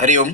हरिओम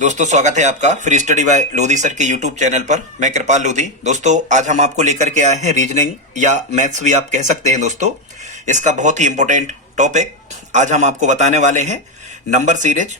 दोस्तों, स्वागत है आपका free study bye Lodhi sir के यूट्यूब चैनल पर। मैं कृपाल लोधी। दोस्तों, आज हम आपको लेकर के आए हैं रीजनिंग या मैथ्स भी आप कह सकते हैं। दोस्तों, इसका बहुत ही इंपॉर्टेंट टॉपिक आज हम आपको बताने वाले हैं, नंबर सीरीज,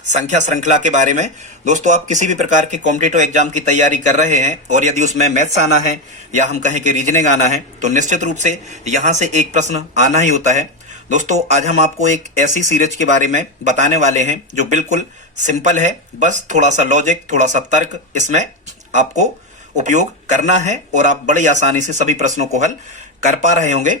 संख्या श्रृंखला के बारे में। दोस्तों, आप किसी भी प्रकार के कॉम्पिटिटिव एग्जाम की तैयारी कर रहे हैं और यदि उसमें मैथ्स आना है या हम कहें कि रीजनिंग आना है, तो निश्चित रूप से यहां से एक प्रश्न आना ही होता है। दोस्तों, आज हम आपको एक ऐसी सीरीज के बारे में बताने वाले हैं जो बिल्कुल सिंपल है। बस थोड़ा सा लॉजिक, थोड़ा सा तर्क इसमें आपको उपयोग करना है और आप बड़ी आसानी से सभी प्रश्नों को हल कर पा रहे होंगे।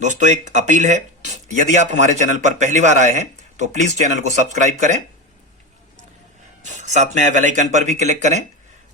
दोस्तों, एक अपील है, यदि आप हमारे चैनल पर पहली बार आए हैं तो प्लीज चैनल को सब्सक्राइब करें, साथ में बेल आइकन पर भी क्लिक करें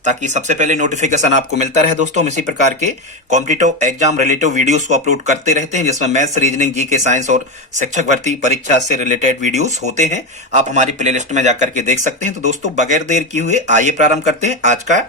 ताकि सबसे पहले नोटिफिकेशन आपको मिलता रहे। दोस्तों, हम इसी प्रकार के कॉम्पिटिटिव एग्जाम रिलेटिव वीडियोस को अपलोड करते रहते हैं, जिसमें मैथ्स, रीजनिंग, जीके, साइंस और शिक्षक भर्ती परीक्षा से रिलेटेड वीडियोस होते हैं। आप हमारी प्लेलिस्ट में जाकर के देख सकते हैं। तो दोस्तों, बगैर देर किए हुए आइए प्रारंभ करते हैं आज का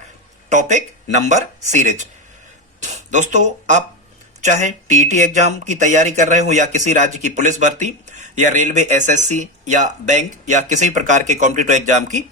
टॉपिक, नंबर सीरीज। दोस्तों, आप चाहे टीईटी एग्जाम की तैयारी कर रहे हो या किसी राज्य की पुलिस भर्ती या रेलवे, एसएससी या बैंक या किसी प्रकार के कॉम्पिटिटिव एग्जाम की,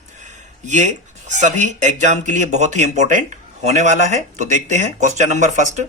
ये सभी एग्जाम के लिए बहुत ही इंपॉर्टेंट होने वाला है। तो देखते हैं क्वेश्चन नंबर फर्स्ट।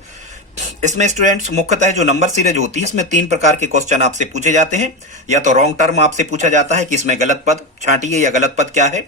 इसमें स्टूडेंट्स मुख्यतः जो नंबर सीरीज होती है, इसमें 3 प्रकार के क्वेश्चन आपसे पूछे जाते हैं। या तो रॉन्ग टर्म आपसे पूछा जाता है कि इसमें गलत पद छांटिए या गलत पद क्या है,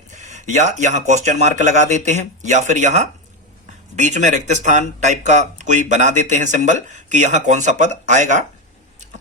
या यहाँ क्वेश्चन मार्क लगा देते हैं, या फिर यहाँ बीच में रिक्त स्थान टाइप का कोई बना देते हैं सिंबल कि यहाँ कौन सा पद आएगा।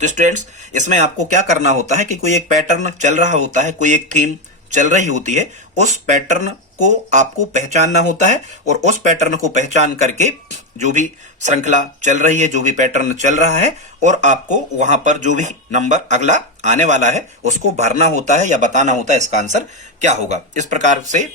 तो स्टूडेंट्स, इसमें आपको क्या करना होता है कि कोई एक पैटर्न चल रहा होता है, कोई एक थीम चल रही होती है, उस पैटर्न को आपको पहचानना होता है और उस पैटर्न को पहचान करके जो भी श्रृंखला चल रही है, जो भी पैटर्न चल रहा है, और आपको वहां पर जो भी नंबर अगला आने वाला है उसको भरना होता है या बताना होता है इसका आंसर क्या होगा। इस प्रकार से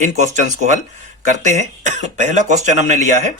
इन क्वेश्चंस को हल करते हैं। पहला क्वेश्चन हमने लिया है,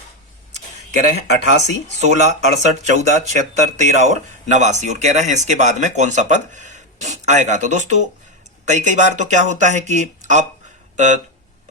कह रहे हैं 88, 16, 68, 14, 76, 13 और 89, और कह रहे हैं इसके बाद में कौन सा पद आएगा। तो दोस्तों, कई बार तो क्या होता है कि आप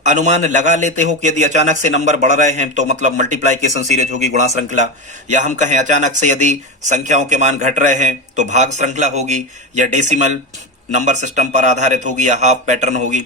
अनुमान लगा लेते हो कि यदि अचानक से नंबर बढ़ रहे हैं तो मतलब मल्टीप्लाइकेशन सीरीज होगी, गुणा श्रृंखला, या हम कहें अचानक से यदि संख्याओं के मान घट रहे हैं तो भाग श्रृंखला होगी, या डेसिमल नंबर सिस्टम पर आधारित होगी, या हाफ पैटर्न होगी।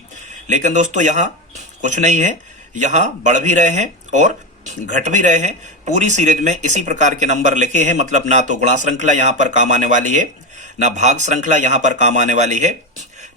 लेकिन दोस्तों, यहाँ कुछ नहीं है, यहाँ बढ़ भी रहे हैं और घट भी रहे हैं। पूरी सीरीज में इसी प्रकार के नंबर लिखे हैं, मतलब ना तो गुणा श्रृंखला यहां पर काम आने वाली है, ना भाग श्रृंखला यहां पर काम आने वाली है,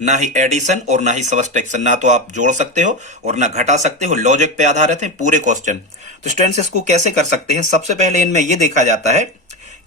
ना ही एडिशन और ना ही सबट्रैक्शन। ना तो आप जोड़ सकते हो और ना घटा सकते हो। लॉजिक पे आधारित है पूरे क्वेश्चन। तो स्टूडेंट्स, इसको कैसे कर सकते हैं? सबसे पहले इनमें यह देखा जाता है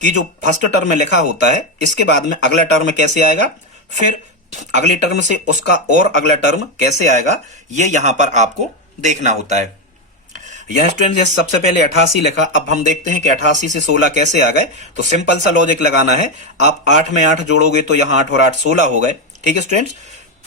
कि जो फर्स्ट टर्म में लिखा होता है, इसके बाद में अगला टर्म कैसे आएगा, फिर अगले टर्म से उसका और अगला टर्म कैसे आएगा, ये यहां पर आपको देखना होता है। यह स्टूडेंट जैसे सबसे पहले 88 लिखा, अब हम देखते हैं कि 88 से 16 कैसे आ गए। तो सिंपल सा लॉजिक लगाना है, आप 8 में 8 जोड़ोगे तो यहां 8 और 8 16 हो गए। ठीक है स्टूडेंट्स,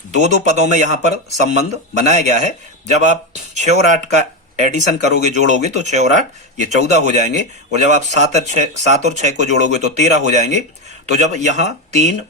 दो पदों में यहां पर संबंध बनाया गया है। जब आप 6 और 8 का एडिशन करोगे, जोड़ोगे, तो 6 और 8 ये 14 हो जाएंगे, और जब आप 7 और 6 को जोड़ोगे तो 13 हो जाएंगे। तो जब यहां 3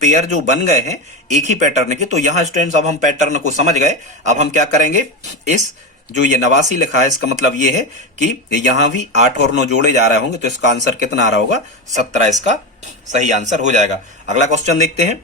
पेयर जो बन गए हैं एक ही पैटर्न के, तो यहां स्टूडेंट्स अब हम पैटर्न को समझ गए। अब हम क्या करेंगे, इस जो ये 89 लिखा है, इसका मतलब ये है कि यहां भी 8 और 9 जोड़े जा रहे होंगे, तो इसका आंसर कितना आ रहा होगा, 17 इसका सही आंसर हो जाएगा। अगला क्वेश्चन देखते हैं,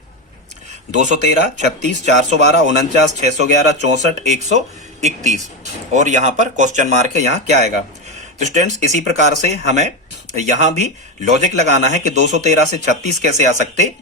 213, 36, 412, 49, 611, 64, 131, और यहां पर क्वेश्चन मार्क है, यहां क्या आएगा। तो स्टूडेंट्स, इसी प्रकार से हमें यहां भी लॉजिक लगाना है कि 213 से 36 कैसे आ सकते,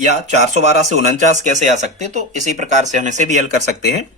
या 412 से 49 कैसे आ सकते। तो इसी प्रकार से हम इसे भी हल कर सकते हैं।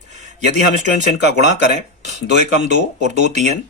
यदि हम स्टूडेंट्स इनका गुणा करें, 2 एकम 2 और 2 तीन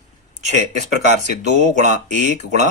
6, इस प्रकार से 2 गुणा 1 गुणा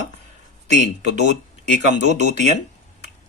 3, तो 2 एकम 2, 2 तीन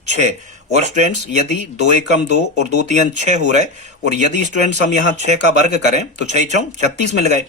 6। और स्टूडेंट्स, यदि 2 एकम 2 और 2 तीन 6 हो रहे, और यदि स्टूडेंट्स हम यहाँ 6 का वर्ग करें तो 6 चौं 36 मिल गए।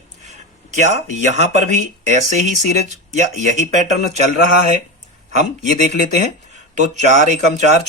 क्या यहां पर भी ऐसे ही सीरीज या यही पैटर्न चल रहा है, हम ये देख लेते हैं। तो 4 एकम 4,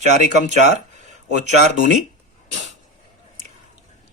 4 एकम 4 और 4 दूनी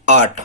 8।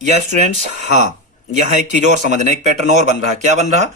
या स्टूडेंट्स, हाँ, यहां एक चीज और समझना, एक पैटर्न और बन रहा। क्या बन रहा?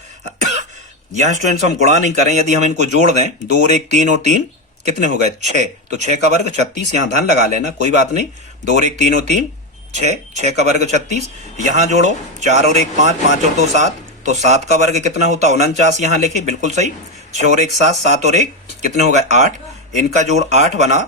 यहां स्टूडेंट्स हम गुणा नहीं करें, यदि हम इनको जोड़ दें, 2 और 1 3 और 3 कितने हो गए, 6। तो 6 का वर्ग 36, यहां धन लगा लेना, कोई बात नहीं। 2 और 1 3 और 3 6, 6 का वर्ग 36, यहां जोड़ो, 4 और 1 5, 5 और 2 7, तो 7 का वर्ग कितना होता, 49, यहां लिखे, बिल्कुल सही। 6 और 1 7, 7 और 1 कितने हो गए, 8, इनका जोड़ 8 बना,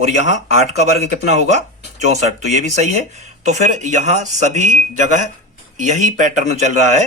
और यहाँ 8 का वर्ग कितना होगा 64, तो ये भी सही है। तो फिर यहाँ सभी जगह यही पैटर्न चल रहा है।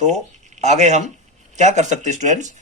तो आगे हम क्या कर सकते स्टूडेंट्स,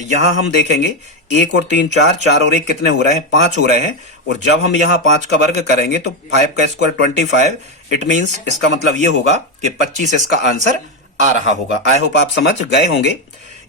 यहां हम देखेंगे 1 और 3 4, 4 और 1 कितने हो रहे हैं 5 हो रहे हैं। और जब हम यहां 5 का वर्ग करेंगे तो 5 का स्क्वायर 25, इट मींस इसका मतलब ये होगा कि 25 इसका आंसर आ रहा होगा। आई होप आप समझ गए होंगे।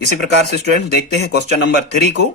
इसी प्रकार से स्टूडेंट देखते हैं क्वेश्चन नंबर 3 को।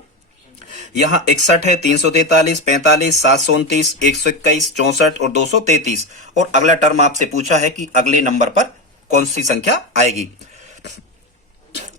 यहाँ 61 है, 343, 45, 729, 121, 64 और 233। और अगला टर्म आपसे पूछा है कि अगले नंबर पर कौन सी संख्या आएगी।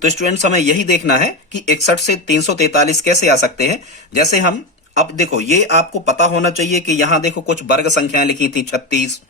तो स्टूडेंट्स हमें यही देखना है कि 61 से 343 कैसे आ सकते हैं। जैसे हम अब देखो, ये आपको पता होना चाहिए कि यहां देखो कुछ वर्ग संख्याएं लिखी थी 36,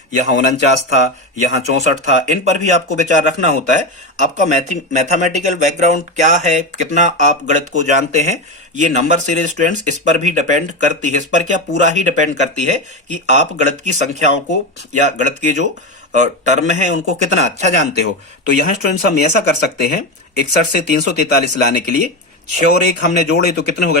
यहां 49 था, यहां 64 था। इन पर भी आपको विचार रखना होता है। आपका मैथमेटिकल बैकग्राउंड क्या है, कितना आप गणित को जानते हैं, ये नंबर सीरीज स्टूडेंट्स इस पर भी डिपेंड करती है। इस पर क्या पूरा ही डिपेंड करती है कि आप गणित की संख्याओं को या गणित के जो टर्म है उनको कितना अच्छा जानते हो। तो यहां स्टूडेंट्स हम ऐसा कर सकते हैं, 61 से 343 लाने के लिए 6 और 1 हमने जोड़े तो कितने हो गए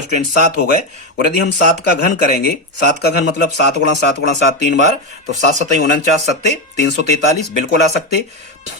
स्टूडेंट 7 हो गए। और यदि हम 7 का घन करेंगे, 7 का घन मतलब 7 गुणा 7 गुणा 7 3 बार, तो 7 7 49 7 343 बिल्कुल आ सकते।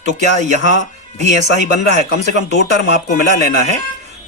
तो क्या यहां भी ऐसा ही बन रहा है? कम से कम 2 टर्म आपको मिला लेना है,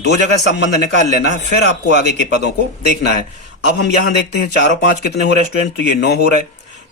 2 जगह संबंध निकाल लेना है, फिर आपको आगे के पदों को देखना है। अब हम यहां देखते हैं 4 और 5 कितने हो रहे स्टूडेंट, तो ये 9 हो रहे।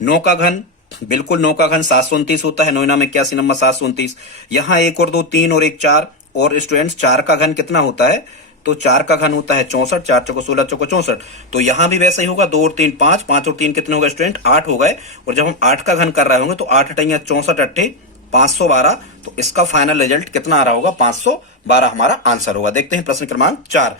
9 का घन बिल्कुल 9 का घन 729 होता है, 9 में 81 नंबर 729। यहाँ 1 और 2 3 और 1 4। और स्टूडेंट्स 4 का घन कितना होता है, तो 4 का घन होता है 64, 4 चौको 16 चौको 64। तो यहां भी वैसा ही होगा, 2 और 3 5, 5 और 3 कितने हो गए स्टूडेंट 8 हो गए। और जब हम 8 का घन कर रहे होंगे तो 8 अट्ठे 64 अट्ठे 512। तो इसका फाइनल रिजल्ट कितना आ रहा होगा 512 हमारा आंसर होगा। देखते हैं प्रश्न क्रमांक 4।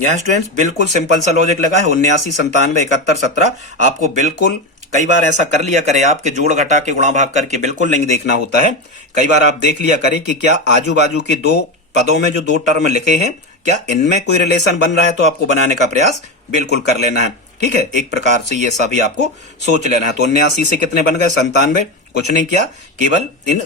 यहाँ स्टूडेंट्स बिल्कुल सिंपल सा लॉजिक लगा है, 79 97 71 17। आपको बिल्कुल कई बार ऐसा कर लिया करे आपके जोड़ घटा के गुणा भाग करके बिल्कुल नहीं देखना होता है। कई बार आप देख लिया करें कि क्या आजू बाजू के 2 पदों में जो 2 टर्म लिखे हैं क्या इनमें कोई रिलेशन बन रहा है, तो आपको बनाने का प्रयास बिल्कुल कर लेना है। ठीक है, एक प्रकार से ये सभी आपको सोच लेना है। तो 79 से कितने बन गए 97, कुछ नहीं किया, केवल इन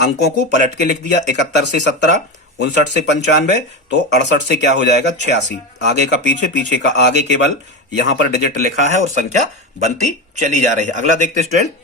अंकों को पलट के लिख दिया। 71 से 17, 59 से 95, तो 68 से क्या हो जाएगा 86। आगे का पीछे, पीछे का आगे, केवल यहां पर डिजिट लिखा है और संख्या बनती चली जा रही है। अगला देखते स्टूडेंट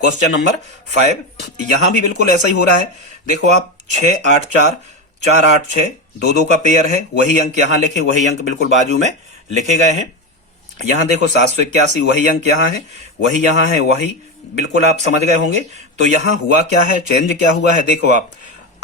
क्वेश्चन नंबर 5। यहां भी बिल्कुल ऐसा ही हो रहा है। देखो आप 6 8 4, 4 8 6, 2 2 का पेयर है, वही अंक यहां लिखे, वही अंक बिल्कुल बाजू में लिखे गए हैं। यहां देखो 781, वही अंक यहां है, वही यहां है, वही बिल्कुल आप समझ गए होंगे। तो यहां हुआ क्या है, चेंज क्या हुआ है, देखो आप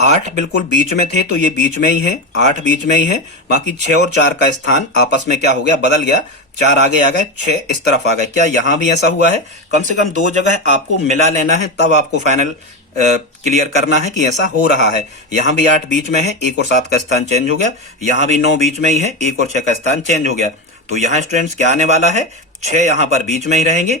8 बिल्कुल बीच में थे तो ये बीच में ही है, 8 बीच में ही है। बाकी 6 और 4 का स्थान आपस में क्या हो गया, बदल गया। 4 आगे आ गए, 6 इस तरफ आ गए। क्या यहां भी ऐसा हुआ है? कम से कम 2 जगह आपको मिला लेना है, तब आपको फाइनल क्लियर करना है कि ऐसा हो रहा है। यहां भी 8 बीच में है, 1 और 7 का स्थान चेंज हो गया। यहां भी 9 बीच में ही है, 1 और 6 का स्थान चेंज हो गया। तो यहां स्टूडेंट्स क्या आने वाला है, 6 यहां पर बीच में ही रहेंगे,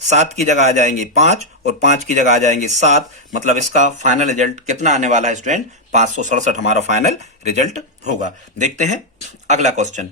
7 की जगह आ जाएंगे 5 और 5 की जगह आ जाएंगे 7। मतलब इसका फाइनल रिजल्ट कितना आने वाला है स्टूडेंट 567 हमारा फाइनल रिजल्ट होगा। देखते हैं अगला क्वेश्चन।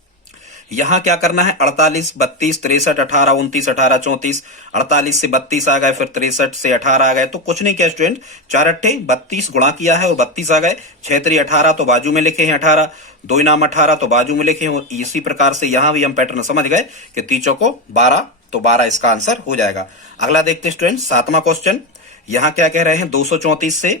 यहां क्या करना है, 48 32 63 18 29 18 34। 48 से 32 आ गए, फिर 63 से 18 आ गए। तो कुछ नहीं किया स्टूडेंट, 4 अट्ठे 32 गुणा किया है और 32 आ गए। 6 3 18 तो बाजू में लिखे हैं 18, 2 इनाम 18 तो बाजू में लिखे हैं। इसी प्रकार से यहां भी हम पैटर्न समझ गए कि 3 को 12, तो 12 इसका आंसर हो जाएगा। अगला देखते स्टूडेंट 7वां क्वेश्चन। यहां क्या कह रहे हैं, 234 से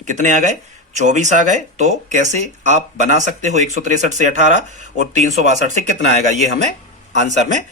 कितने आ गए 24 आ गए। तो कैसे आप बना सकते हो, 163 से 18 और 362 से कितना आएगा, ये हमें आंसर में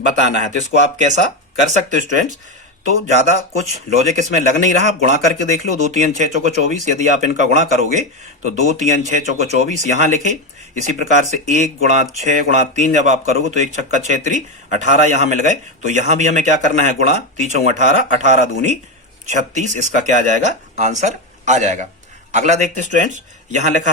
बताना है। तो इसको आप कैसा कर सकते हो स्टूडेंट्स, तो ज्यादा कुछ लॉजिक इसमें लग नहीं रहा, आप गुणा करके देख लो। 2 3 6 चौको 24, यदि आप इनका गुणा करोगे तो 2 3 6 चौको 24 यहां लिखे। इसी प्रकार से 1 गुणा 6 गुणा 3 जब आप करोगे तो 1 छक्का 6 3 18 यहां मिल गए। तो यहां भी हमें क्या करना है, गुणा 3 18, 18 दूनी 36, इसका क्या आ जाएगा, आंसर आ जाएगा। अगला देखते स्टूडेंट्स, यहां लिखा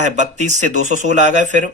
है 32 से 216 आ गए, फिर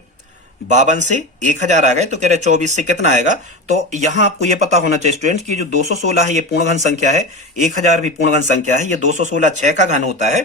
52 से 1000 आ गए। तो कह रहे 24 से कितना आएगा। तो यहां आपको यह पता होना चाहिए स्टूडेंट्स कि जो 216 है ये पूर्णघन संख्या है, 1000 भी पूर्णघन संख्या है। ये 216 6 का घन होता है।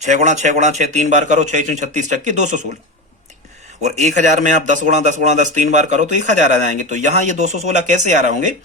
6 गुणा 6 गुणा 6 3 बार करो, 6 36 चक्के 216। और 1000 में आप 10 गुणा 10 गुणा 10 3 बार करो तो 1000 आ जाएंगे। तो यहां ये 216 कैसे आ रहे होंगे,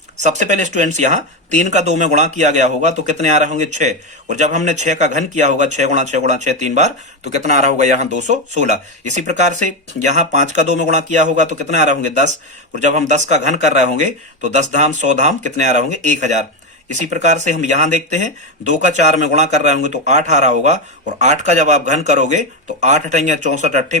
सबसे पहले स्टूडेंट्स यहाँ 3 का 2 में गुणा किया गया होगा तो कितने आ रहे होंगे 6, और जब हमने 6 का घन किया होगा 6 गुणा 6 गुणा 6 3 बार तो कितना आ रहा होगा यहाँ 216। इसी प्रकार से यहाँ 5 का 2 में गुणा किया होगा तो कितने आ रहे होंगे 10, और जब हम 10 का घन कर रहे होंगे तो 10 धाम 100 धाम कितने आ रहे होंगे 1000। इसी प्रकार से हम यहां देखते हैं 2 का 4 में गुणा कर रहे होंगे तो 8 आ रहा होगा, और 8 का जब आप घन करोगे तो 8 अठैया 64 अट्ठे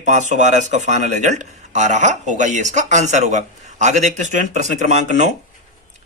512 इसका फाइनल रिजल्ट आ रहा होगा। ये इसका आंसर होगा। आगे देखते स्टूडेंट प्रश्न क्रमांक 9।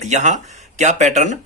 यहां क्या पैटर्न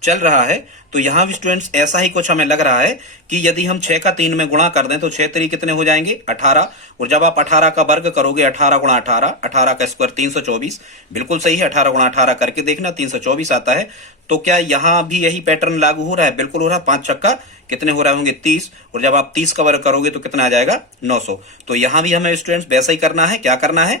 चल रहा है, तो यहां भी स्टूडेंट्स ऐसा ही कुछ हमें लग रहा है कि यदि हम 6 का 3 में गुणा कर दें तो 6 3 कितने हो जाएंगे 18, और जब आप 18 का वर्ग करोगे 18 गुणा 18, 18 का स्क्वायर 324, बिल्कुल सही है। 18 गुणा 18 करके देखना 324 आता है। तो क्या यहां भी यही पैटर्न लागू हो रहा है? बिल्कुल हो रहा है। 5 छक्का कितने हो रहे होंगे 30, और जब आप 30 का वर्ग करोगे तो कितना आ जाएगा 900। तो यहां भी हमें स्टूडेंट्स वैसा ही करना है। क्या करना है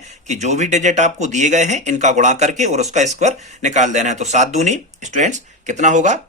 कि जो भी डिजिट आपको दिए गए हैं इनका गुणा करके और उसका स्क्वायर निकाल देना है। तो 7 दूनी स्टूडेंट्स कितना होगा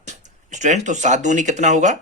स्टूडेंट, तो 7 दूनी कितना होगा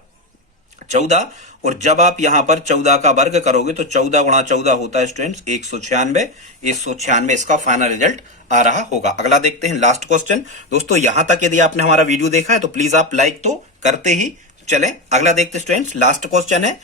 14, और जब आप यहां पर 14 का वर्ग करोगे तो 14 गुणा 14 होता है स्टूडेंट्स 196। 196 इसका फाइनल रिजल्ट आ रहा होगा। अगला देखते हैं लास्ट क्वेश्चन। दोस्तों यहां तक यदि आपने हमारा वीडियो देखा है तो प्लीज आप लाइक तो करते ही चलें। अगला देखते स्टूडेंट्स लास्ट क्वेश्चन है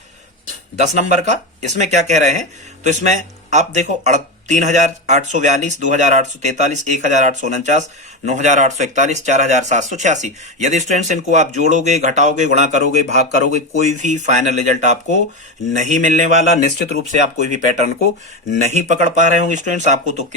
10 नंबर का। इसमें क्या कह रहे हैं, तो इसमें आप देखो 3842, 2843, 1849, 9841, 4786। यदि स्टूडेंट्स इनको आप जोड़ोगे, घटाओगे, गुणा करोगे, भाग करोगे, कोई भी फाइनल रिजल्ट आपको नहीं मिलने वाला। निश्चित रूप से आप कोई भी पैटर्न को नहीं पकड़ पा रहे होंगे स्टूडेंट्स। आपको तो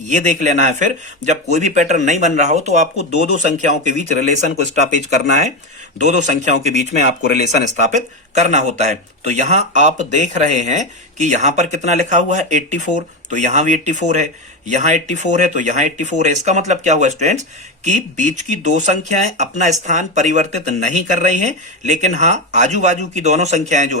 ये देख लेना है फिर जब कोई भी पैटर्न नहीं बन रहा हो तो आपको दो दो संख्याओं के बीच रिलेशन को स्टॉपेज करना है। दो दो संख्याओं के बीच में आपको रिलेशन स्थापित करना होता है। तो यहां आप देख रहे हैं कि यहां पर कितना लिखा हुआ है 84, तो यहां भी 84 है, यहां 84 है, तो यहां 84 है। इसका मतलब क्या हुआ स्टूडेंट्स कि बीच की दो संख्याएं अपना स्थान परिवर्तित नहीं कर रही हैं, लेकिन हां आजू बाजू की दोनों संख्याएं जो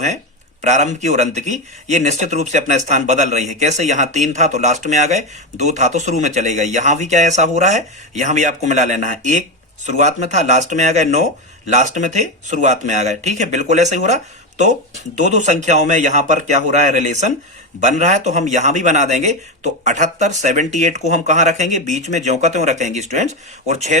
हैं प्रारंभ की और अंत की, ये निश्चित रूप से अपना स्थान बदल रही है। कैसे, यहां 3 था तो लास्ट में आ गए, 2 था तो शुरू में चले गए। यहां भी क्या ऐसा हो रहा है, यहां भी आपको मिला लेना है। 1 शुरुआत में था लास्ट में आ गए, 9 लास्ट में थे शुरुआत में आ गए। ठीक है, बिल्कुल ऐसे ही हो रहा। तो दो दो संख्याओं में यहां पर क्या हो रहा है, रिलेशन बन रहा है। तो हम यहां भी बना देंगे। तो 78 78 को हम कहां रखेंगे, बीच में ज्यों का त्यों रखेंगे स्टूडेंट्स, और 6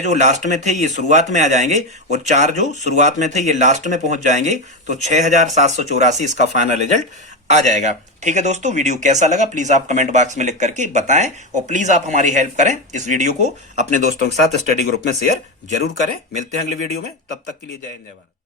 जो लास्ट में थे ये शुरुआत में आ जाएंगे, और 4 जो शुरुआत में थे ये लास्ट में पहुंच जाएंगे। तो 6784 इसका फाइनल रिजल्ट आ जाएगा। ठीक है दोस्तों, वीडियो कैसा लगा प्लीज आप कमेंट बॉक्स में लिख करके बताएं, और प्लीज आप हमारी हेल्प करें। इस वीडियो को अपने दोस्तों के साथ स्टडी ग्रुप में शेयर जरूर करें। मिलते हैं अगले वीडियो में, तब तक के लिए जय हिंद जय भारत।